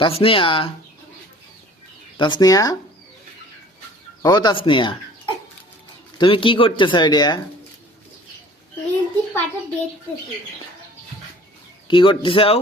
তাসনিয়া, তাসনিয়া, ও তাসনিয়া, তুমি কি করতেছ এটা? মেহেদির পাতা বেচতেছি। কি করতেছাও?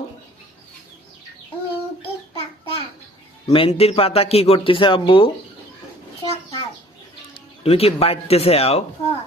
মেহেদির পাতা মেহেন্দির পাতা কি করতেছ আব্বু? সকাল। তুমি কি বাইতেছাও? হ্যাঁ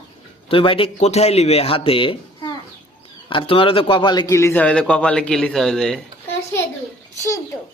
তুমি বাইতে কোথায় লিবে? হাতে? হ্যাঁ। আর তোমার তো কপালে কি লিখা হয়েছে? কপালে কি লিখা হয়েছে? সিঁদুর সিঁদুর।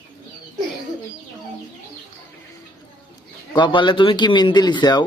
কপালে তুমি কি মেহেন্দি লিছাও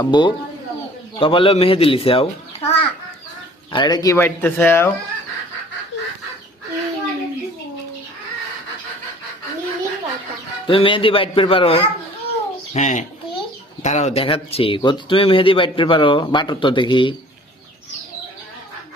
আব্বু? কপালে মেহেদি লিছাও? হ্যাঁ। আর এটা কি বাইতেছাও? মেহেদির পাতা। তুমি মেহেদি বাইটতে পারো? হ্যাঁ, দাঁড়াও দেখাচ্ছি। তুমি মেহেদি বাইটতে পারো? বাটো তো দেখি।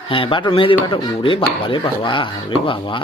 হ্যাঁ বাটো, মেহেদি বাটো। ওরে বাবা রে বাবা, ওরে বাবা।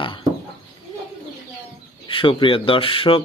সুপ্রিয় দর্শক,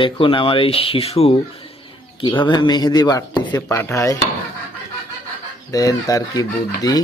দেখুন আমার এই শিশু কিভাবে মেহেদি বাটতেছে পাঠায়। দেন তার কি বুদ্ধি।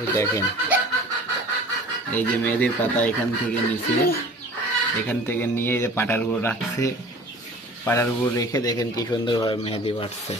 এই দেখেন, এই যে মেহেদির পাতা এখান থেকে নিচে, এখান থেকে নিয়ে এই যে পাটার উপর রাখছে। পাটার উপর রেখে দেখেন কি সুন্দরভাবে মেহেদি বাটছে।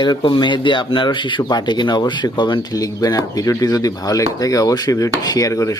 এরকম মেহেদি আপনারও শিশু পাটে কিনা অবশ্যই কমেন্টে লিখবেন। আর ভিডিওটি যদি ভালো লেগে থাকে অবশ্যই ভিডিওটি শেয়ার করে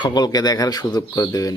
সকলকে দেখার সুযোগ করে দেবেন।